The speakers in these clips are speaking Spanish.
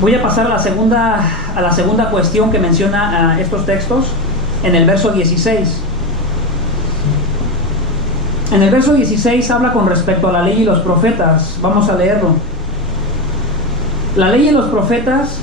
Voy a pasar a la segunda cuestión que menciona estos textos en el verso 16. En el verso 16 habla con respecto a la ley y los profetas. Vamos a leerlo. La ley y los profetas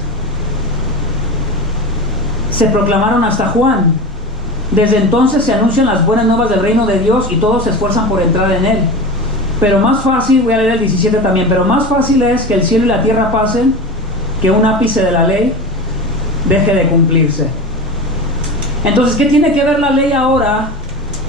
se proclamaron hasta Juan. Desde entonces se anuncian las buenas nuevas del reino de Dios y todos se esfuerzan por entrar en él. Pero más fácil, voy a leer el 17 también, pero más fácil es que el cielo y la tierra pasen, que un ápice de la ley deje de cumplirse. Entonces, ¿qué tiene que ver la ley ahora?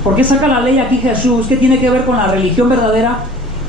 ¿Por qué saca la ley aquí Jesús? ¿Qué tiene que ver con la religión verdadera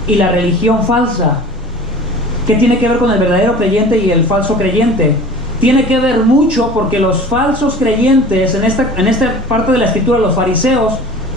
y la religión falsa? ¿Qué tiene que ver con el verdadero creyente y el falso creyente? Tiene que ver mucho, porque los falsos creyentes, en esta parte de la escritura, los fariseos,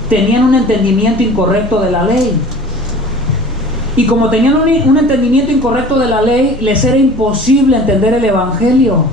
tenían un entendimiento incorrecto de la ley. Y como tenían un entendimiento incorrecto de la ley, les era imposible entender el evangelio.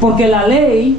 Porque la ley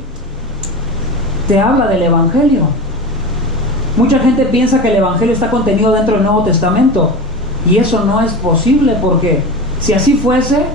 te habla del evangelio. Mucha gente piensa que el evangelio está contenido dentro del Nuevo Testamento. Y eso no es posible, porque si así fuese,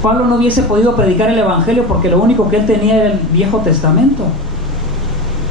Pablo no hubiese podido predicar el evangelio, porque lo único que él tenía era el Viejo Testamento.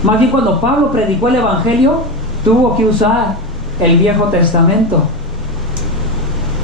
Más bien, cuando Pablo predicó el evangelio, tuvo que usar el Viejo Testamento.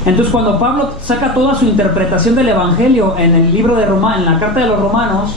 Entonces, cuando Pablo saca toda su interpretación del evangelio en el libro de Romanos, en la carta de los Romanos,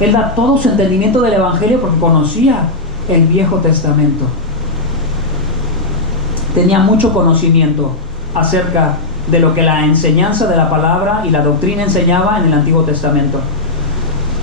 él da todo su entendimiento del evangelio porque conocía el Viejo Testamento. Tenía mucho conocimiento acerca de lo que la enseñanza de la palabra y la doctrina enseñaba en el Antiguo Testamento.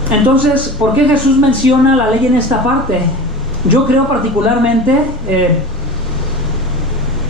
Entonces, ¿por qué Jesús menciona la ley en esta parte? Yo creo particularmente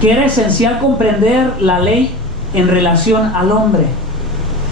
que era esencial comprender la ley en relación al hombre.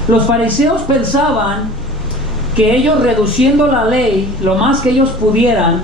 Los fariseos pensaban que ellos, reduciendo la ley lo más que ellos pudieran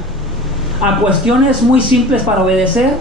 a cuestiones muy simples para obedecer,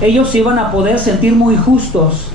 ellos se iban a poder sentir muy justos.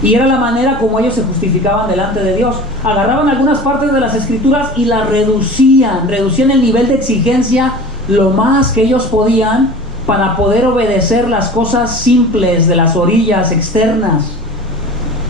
Y era la manera como ellos se justificaban delante de Dios. Agarraban algunas partes de las escrituras y las reducían el nivel de exigencia lo más que ellos podían para poder obedecer las cosas simples de las orillas externas.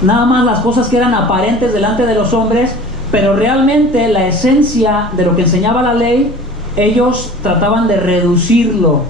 Nada más las cosas que eran aparentes delante de los hombres, pero realmente la esencia de lo que enseñaba la ley, ellos trataban de reducirlo.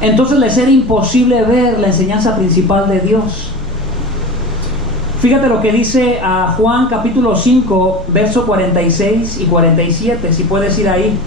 Entonces les era imposible ver la enseñanza principal de Dios. Fíjate lo que dice a Juan capítulo 5, verso 46 y 47, si puedes ir ahí.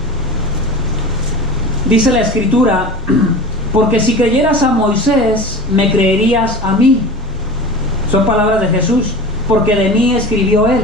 Dice la escritura: porque si creyeras a Moisés, me creerías a mí. Son palabras de Jesús, porque de mí escribió él.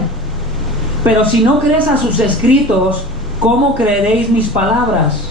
Pero si no crees a sus escritos, ¿cómo creeréis mis palabras?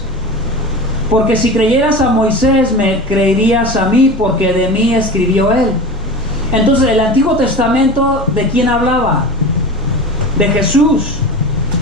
Porque si creyeras a Moisés, me creerías a mí, porque de mí escribió él. Entonces, el Antiguo Testamento, ¿de quién hablaba? De Jesús.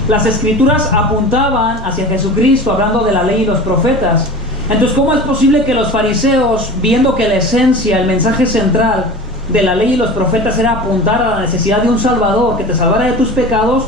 Las escrituras apuntaban hacia Jesucristo, hablando de la ley y los profetas. Entonces, ¿cómo es posible que los fariseos, viendo que la esencia, el mensaje central de la ley y los profetas era apuntar a la necesidad de un Salvador que te salvara de tus pecados,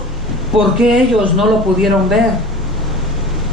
¿por qué ellos no lo pudieron ver?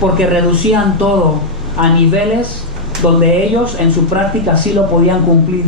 Porque reducían todo a niveles donde ellos en su práctica sí lo podían cumplir,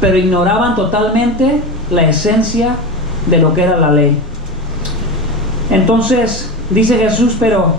pero ignoraban totalmente la esencia de lo que era la ley. Entonces dice Jesús: pero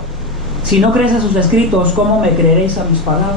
si no crees a sus escritos, ¿cómo me creeréis a mis palabras?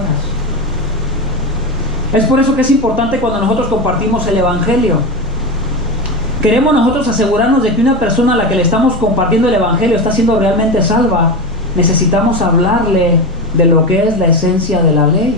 Es por eso que es importante cuando nosotros compartimos el evangelio. Queremos nosotros asegurarnos de que una persona a la que le estamos compartiendo el evangelio está siendo realmente salva. Necesitamos hablarle de lo que es la esencia de la ley,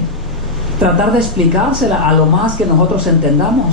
tratar de explicársela a lo más que nosotros entendamos.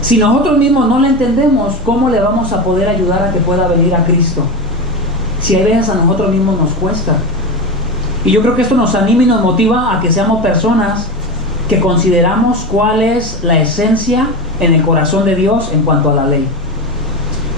Si nosotros mismos no la entendemos, ¿cómo le vamos a poder ayudar a que pueda venir a Cristo? Si hay veces a nosotros mismos nos cuesta. Y yo creo que esto nos anima y nos motiva a que seamos personas que consideramos cuál es la esencia en el corazón de Dios en cuanto a la ley.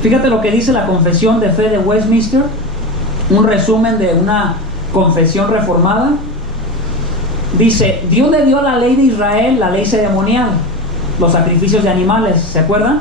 Fíjate lo que dice la Confesión de Fe de Westminster, un resumen de una confesión reformada. Dice: Dios le dio a la ley de Israel la ley ceremonial, los sacrificios de animales, ¿se acuerdan?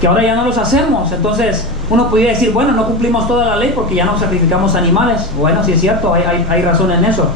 Que ahora ya no los hacemos. Entonces uno podría decir: bueno, no cumplimos toda la ley porque ya no sacrificamos animales. Bueno, sí es cierto, hay razón en eso,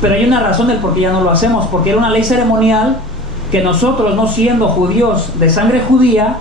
pero hay una razón del por qué ya no lo hacemos, porque era una ley ceremonial que nosotros, no siendo judíos de sangre judía,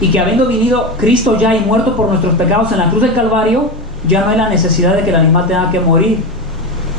y que habiendo venido Cristo ya y muerto por nuestros pecados en la cruz del Calvario, ya no hay la necesidad de que el animal tenga que morir,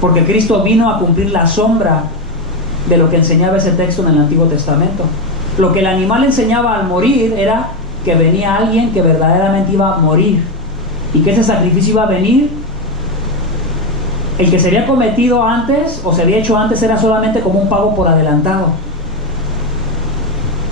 porque Cristo vino a cumplir la sombra de lo que enseñaba ese texto en el Antiguo Testamento. Lo que el animal enseñaba al morir era que venía alguien que verdaderamente iba a morir, y que ese sacrificio iba a venir. El que se había cometido antes o se había hecho antes era solamente como un pago por adelantado,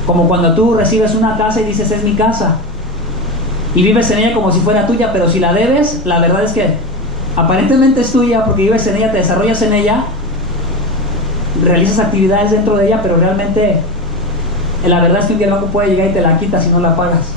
como cuando tú recibes una casa y dices es mi casa y vives en ella como si fuera tuya, pero si la debes, la verdad es que aparentemente es tuya porque vives en ella, te desarrollas en ella, realizas actividades dentro de ella, pero realmente la verdad es que un día el banco puede llegar y te la quita si no la pagas.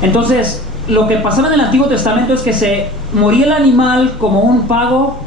Entonces, lo que pasaba en el Antiguo Testamento es que se moría el animal como un pago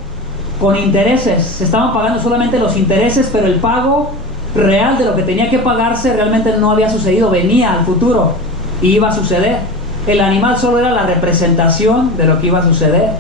con intereses. Se estaban pagando solamente los intereses, pero el pago real de lo que tenía que pagarse realmente no había sucedido, venía al futuro y iba a suceder. El animal solo era la representación de lo que iba a suceder,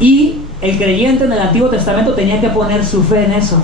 y el creyente en el Antiguo Testamento tenía que poner su fe en eso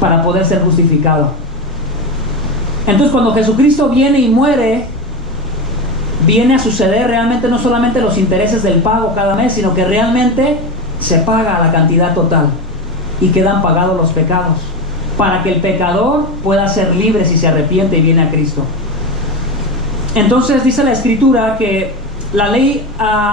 para poder ser justificado. Entonces, cuando Jesucristo viene y muere, viene a suceder realmente no solamente los intereses del pago cada mes, sino que realmente se paga la cantidad total y quedan pagados los pecados, para que el pecador pueda ser libre si se arrepiente y viene a Cristo. Entonces dice la Escritura que la ley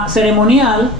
ceremonial,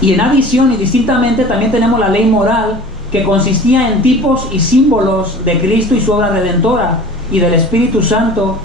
y en adición y distintamente también tenemos la ley moral, que consistía en tipos y símbolos de Cristo y su obra redentora y del Espíritu Santo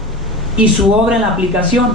y su obra en la aplicación.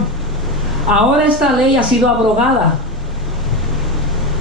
Ahora esta ley ha sido abrogada,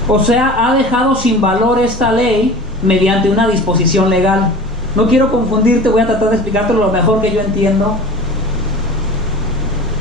o sea, ha dejado sin valor esta ley mediante una disposición legal. No quiero confundirte, voy a tratar de explicártelo lo mejor que yo entiendo.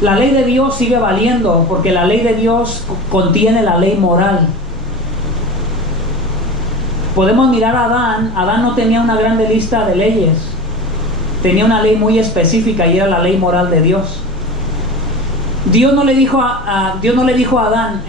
La ley de Dios sigue valiendo, porque la ley de Dios contiene la ley moral. Podemos mirar a Adán. Adán no tenía una grande lista de leyes, tenía una ley muy específica, y era la ley moral de Dios. Dios no le dijo a Adán,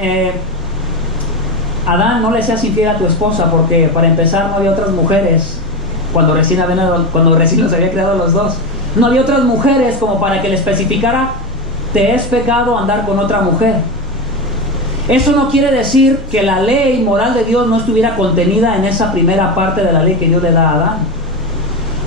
Adán, no le seas infiel a tu esposa, porque para empezar no había otras mujeres cuando recién los había creado los dos. No había otras mujeres como para que le especificara: te es pecado andar con otra mujer. Eso no quiere decir que la ley moral de Dios no estuviera contenida en esa primera parte de la ley que Dios le da a Adán.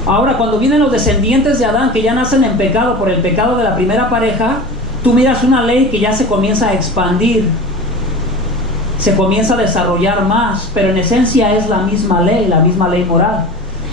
Ahora, cuando vienen los descendientes de Adán, que ya nacen en pecado por el pecado de la primera pareja, tú miras una ley que ya se comienza a expandir, se comienza a desarrollar más, pero en esencia es la misma ley moral.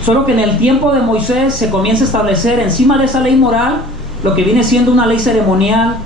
Solo que en el tiempo de Moisés se comienza a establecer encima de esa ley moral lo que viene siendo una ley ceremonial,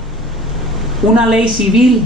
una ley civil.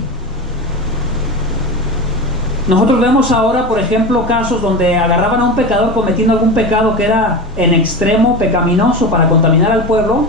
Nosotros vemos ahora, por ejemplo, casos donde agarraban a un pecador cometiendo algún pecado que era en extremo pecaminoso para contaminar al pueblo,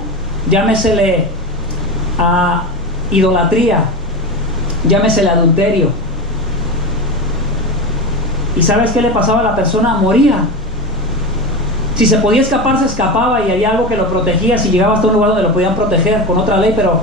llámesele a idolatría, llámesele adulterio. ¿Y sabes qué le pasaba a la persona? Moría. Si se podía escapar, se escapaba, y había algo que lo protegía si llegaba hasta un lugar donde lo podían proteger con otra ley, pero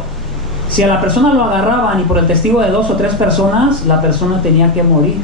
si a la persona lo agarraban y por el testigo de 2 o 3 personas, la persona tenía que morir.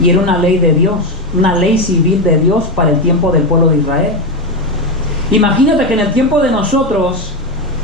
Y era una ley de Dios, una ley civil de Dios para el tiempo del pueblo de Israel. Imagínate que en el tiempo de nosotros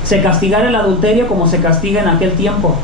se castigara el adulterio como se castiga en aquel tiempo.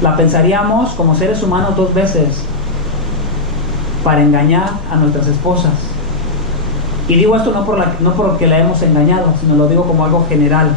La pensaríamos como seres humanos 2 veces para engañar a nuestras esposas. Y digo esto no porque la hemos engañado, sino lo digo como algo general.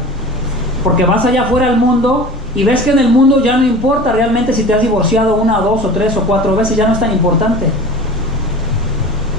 Porque vas allá afuera al mundo y ves que en el mundo ya no importa realmente si te has divorciado 1, 2 o 3 o 4 veces, ya no es tan importante.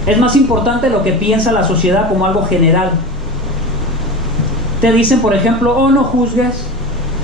Es más importante lo que piensa la sociedad como algo general. Te dicen, por ejemplo: oh, no juzgues,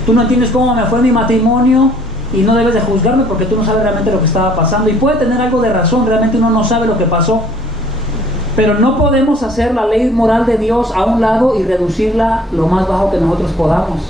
tú no entiendes cómo me fue mi matrimonio y no debes de juzgarme porque tú no sabes realmente lo que estaba pasando. Y puede tener algo de razón, realmente uno no sabe lo que pasó. Pero no podemos hacer la ley moral de Dios a un lado y reducirla lo más bajo que nosotros podamos.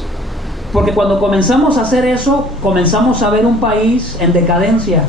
Porque cuando comenzamos a hacer eso, comenzamos a ver un país en decadencia.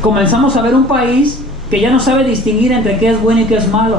Comenzamos a ver un país que ya no sabe distinguir entre qué es bueno y qué es malo.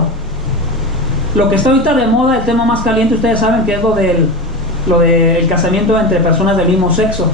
Lo que está ahorita de moda, el tema más caliente, ustedes saben que es lo del casamiento entre personas del mismo sexo.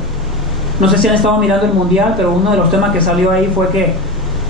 No sé si han estado mirando el mundial, pero uno de los temas que salió ahí fue que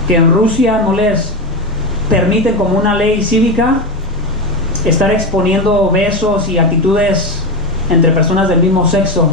en Rusia no les permiten, como una ley cívica, estar exponiendo besos y actitudes entre personas del mismo sexo.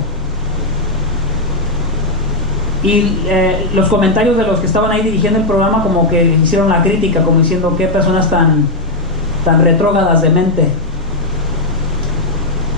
Y los comentarios de los que estaban ahí dirigiendo el programa como que hicieron la crítica, como diciendo qué personas tan retrógradas de mente.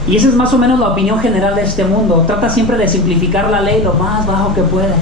Y esa es más o menos la opinión general de este mundo. Trata siempre de simplificar la ley lo más bajo que puede,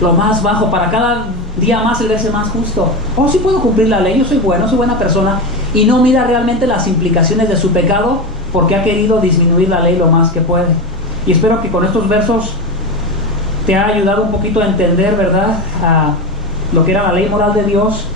lo más bajo, para cada día más el verse más justo. Oh, sí puedo cumplir la ley, yo soy bueno, soy buena persona, y no mira realmente las implicaciones de su pecado porque ha querido disminuir la ley lo más que puede. Y espero que con estos versos te ha ayudado un poquito a entender, ¿verdad?, a lo que era la ley moral de Dios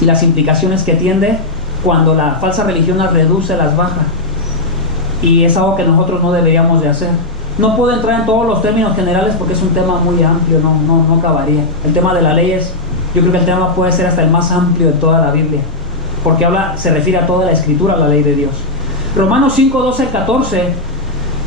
y las implicaciones que tiene cuando la falsa religión las reduce, las baja. Y es algo que nosotros no deberíamos de hacer. No puedo entrar en todos los términos generales porque es un tema muy amplio, no acabaría. El tema de la ley yo creo que el tema puede ser hasta el más amplio de toda la Biblia, porque se refiere a toda la Escritura, la ley de Dios. Romanos 5, 12 al 14.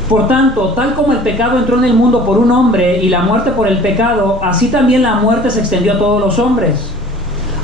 Por tanto, tal como el pecado entró en el mundo por un hombre y la muerte por el pecado, así también la muerte se extendió a todos los hombres.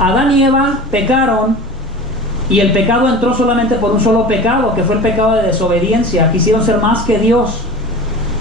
Adán y Eva pecaron, y el pecado entró solamente por un solo pecado, que fue el pecado de desobediencia. Quisieron ser más que Dios.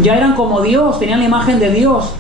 Ya eran como Dios, tenían la imagen de Dios,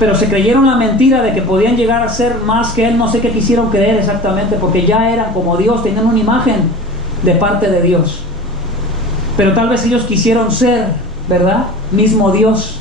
pero se creyeron la mentira de que podían llegar a ser más que Él. No sé qué quisieron creer exactamente, porque ya eran como Dios, tenían una imagen de parte de Dios. Pero tal vez ellos quisieron ser, ¿verdad?, mismo Dios,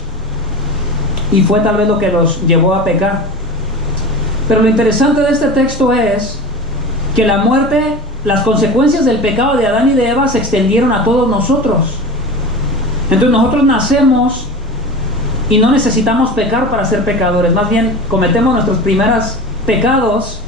y fue tal vez lo que los llevó a pecar. Pero lo interesante de este texto es que la muerte, las consecuencias del pecado de Adán y de Eva se extendieron a todos nosotros. Entonces nosotros nacemos y no necesitamos pecar para ser pecadores. Más bien cometemos nuestros primeros pecados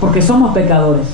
porque somos pecadores.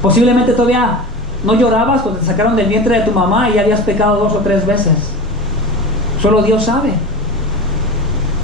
Posiblemente todavía no llorabas cuando te sacaron del vientre de tu mamá y ya habías pecado 2 o 3 veces. Solo Dios sabe.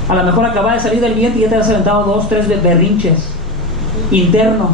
A lo mejor acabas de salir del vientre y ya te has aventado 2 o 3 berrinches internos,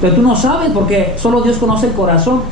pero tú no sabes porque solo Dios conoce el corazón.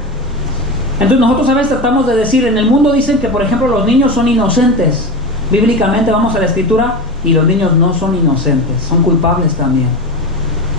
Entonces nosotros a veces tratamos de decir, en el mundo dicen que por ejemplo los niños son inocentes. Bíblicamente vamos a la Escritura y los niños no son inocentes, son culpables también.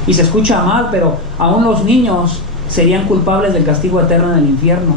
Y se escucha mal, pero aún los niños serían culpables del castigo eterno en el infierno,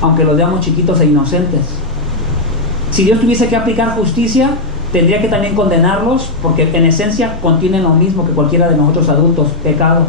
aunque los veamos chiquitos e inocentes. Si Dios tuviese que aplicar justicia, tendría que también condenarlos, porque en esencia contienen lo mismo que cualquiera de nosotros adultos, pecado.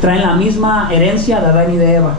Traen la misma herencia de Adán y de Eva.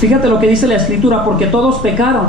Fíjate lo que dice la Escritura: porque todos pecaron.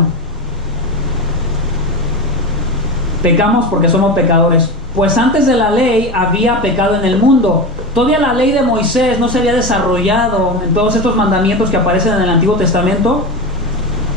Pecamos porque somos pecadores. Pues antes de la ley había pecado en el mundo. Todavía la ley de Moisés no se había desarrollado en todos estos mandamientos que aparecen en el Antiguo Testamento,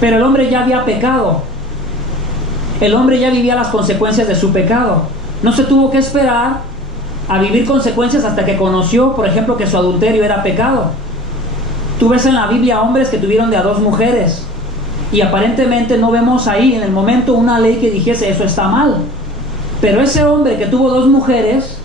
pero el hombre ya había pecado. El hombre ya vivía las consecuencias de su pecado. No se tuvo que esperar a vivir consecuencias hasta que conoció, por ejemplo, que su adulterio era pecado. Tú ves en la Biblia hombres que tuvieron de a 2 mujeres y aparentemente no vemos ahí en el momento una ley que dijese eso está mal. Pero ese hombre que tuvo 2 mujeres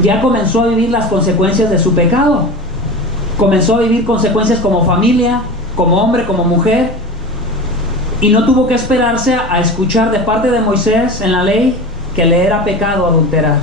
ya comenzó a vivir las consecuencias de su pecado. Comenzó a vivir consecuencias como familia, como hombre, como mujer, y no tuvo que esperarse a escuchar de parte de Moisés en la ley que le era pecado adulterar.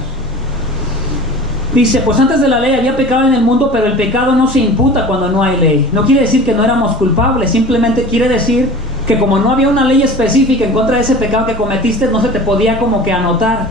Dice, pues antes de la ley había pecado en el mundo, pero el pecado no se imputa cuando no hay ley. No quiere decir que no éramos culpables, simplemente quiere decir que como no había una ley específica en contra de ese pecado que cometiste, no se te podía como que anotar,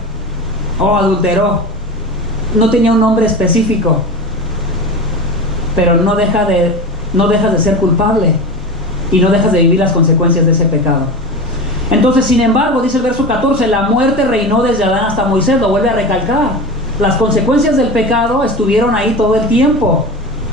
adulteró. No tenía un nombre específico, pero no dejas de ser culpable y no dejas de vivir las consecuencias de ese pecado. Entonces, sin embargo, dice el verso 14, la muerte reinó desde Adán hasta Moisés. Lo vuelve a recalcar. Las consecuencias del pecado estuvieron ahí todo el tiempo,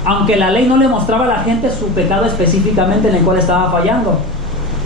aunque la ley no le mostraba a la gente su pecado específicamente en el cual estaba fallando.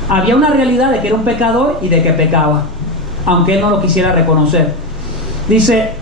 Había una realidad de que era un pecador y de que pecaba, aunque él no lo quisiera reconocer. Dice,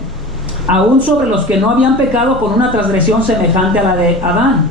aún sobre los que no habían pecado con una transgresión semejante a la de Adán,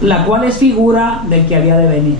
la cual es figura del que había de venir.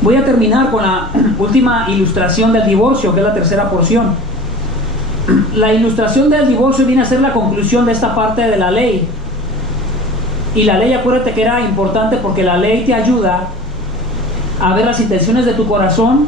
Voy a terminar con la última ilustración del divorcio, que es la tercera porción. La ilustración del divorcio viene a ser la conclusión de esta parte de la ley. Y la ley, acuérdate que era importante porque la ley te ayuda a ver las intenciones de tu corazón,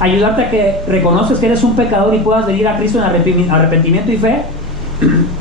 ayudarte a que reconozcas que eres un pecador y puedas venir a Cristo en arrepentimiento y fe.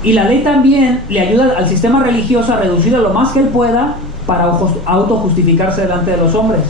Y la ley también le ayuda al sistema religioso a reducir a lo más que él pueda para autojustificarse delante de los hombres.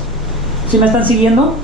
¿Sí me están siguiendo?